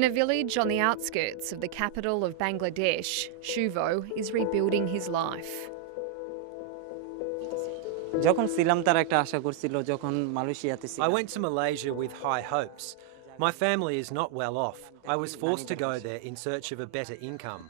In a village on the outskirts of the capital of Bangladesh, Shuvo is rebuilding his life. I went to Malaysia with high hopes. My family is not well off. I was forced to go there in search of a better income.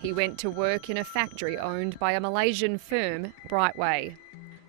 He went to work in a factory owned by a Malaysian firm, Brightway.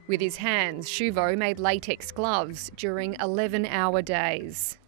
With his hands, Shuvo made latex gloves during 11-hour days.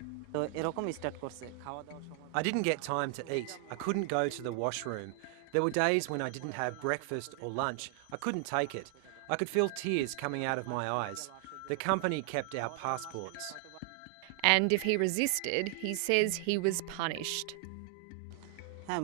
I didn't get time to eat. I couldn't go to the washroom. There were days when I didn't have breakfast or lunch. I couldn't take it. I could feel tears coming out of my eyes. The company kept our passports. And if he resisted, he says he was punished. I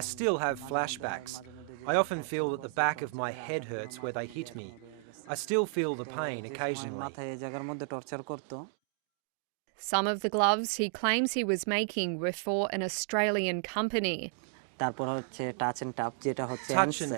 still have flashbacks. I often feel that the back of my head hurts where they hit me. I still feel the pain occasionally. Some of the gloves he claims he was making were for an Australian company. Touch and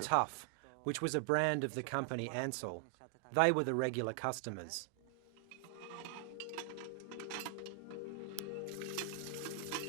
Tough, which was a brand of the company Ansell. They were the regular customers.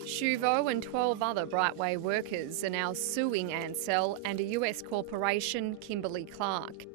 Shuvo and 12 other Brightway workers are now suing Ansell and a US corporation, Kimberly-Clark.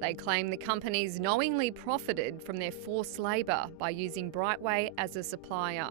They claim the companies knowingly profited from their forced labour by using Brightway as a supplier.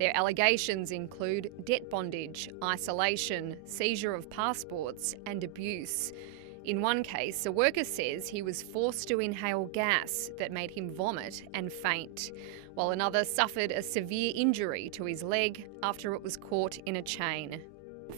Their allegations include debt bondage, isolation, seizure of passports and abuse. In one case, a worker says he was forced to inhale gas that made him vomit and faint, while another suffered a severe injury to his leg after it was caught in a chain.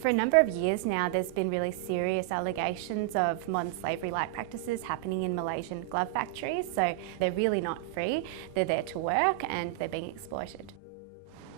For a number of years now, there's been really serious allegations of modern slavery-like practices happening in Malaysian glove factories. So they're really not free, they're there to work and they're being exploited.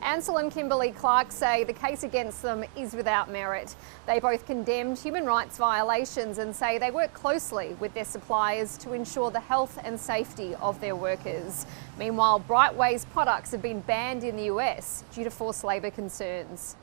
Ansell and Kimberly-Clark say the case against them is without merit. They both condemned human rights violations and say they work closely with their suppliers to ensure the health and safety of their workers. Meanwhile, Brightway's products have been banned in the US due to forced labour concerns.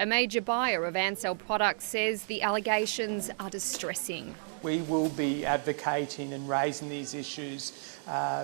A major buyer of Ansell products says the allegations are distressing. We will be advocating and raising these issues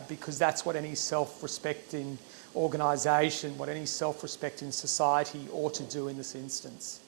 because that's what any self-respecting organisation, what any self-respecting society ought to do in this instance.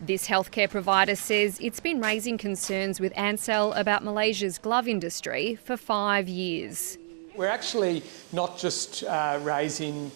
This healthcare provider says it's been raising concerns with Ansell about Malaysia's glove industry for 5 years. We're actually not just raising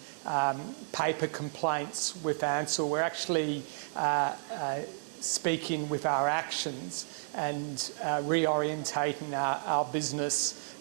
paper complaints with Ansell, we're actually speaking with our actions and reorientating our business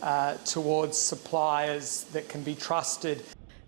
towards suppliers that can be trusted.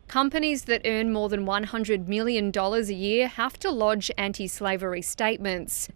Companies that earn more than $100 million a year have to lodge anti-slavery statements.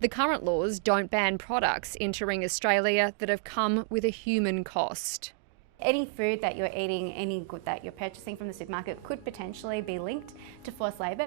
The current laws don't ban products entering Australia that have come with a human cost. Any food that you're eating, any good that you're purchasing from the supermarket could potentially be linked to forced labour.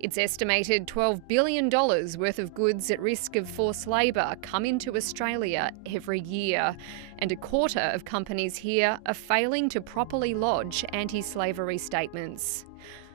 It's estimated $12 billion worth of goods at risk of forced labour come into Australia every year, and a quarter of companies here are failing to properly lodge anti-slavery statements.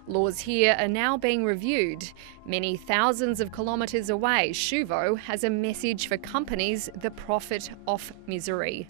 Laws here are now being reviewed. Many thousands of kilometres away, Shuvo has a message for companies that profit off misery.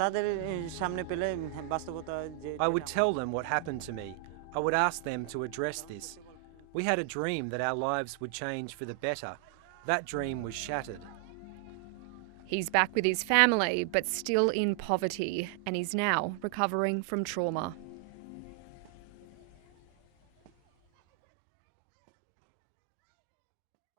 I would tell them what happened to me. I would ask them to address this. We had a dream that our lives would change for the better. That dream was shattered. He's back with his family, but still in poverty, and he's now recovering from trauma.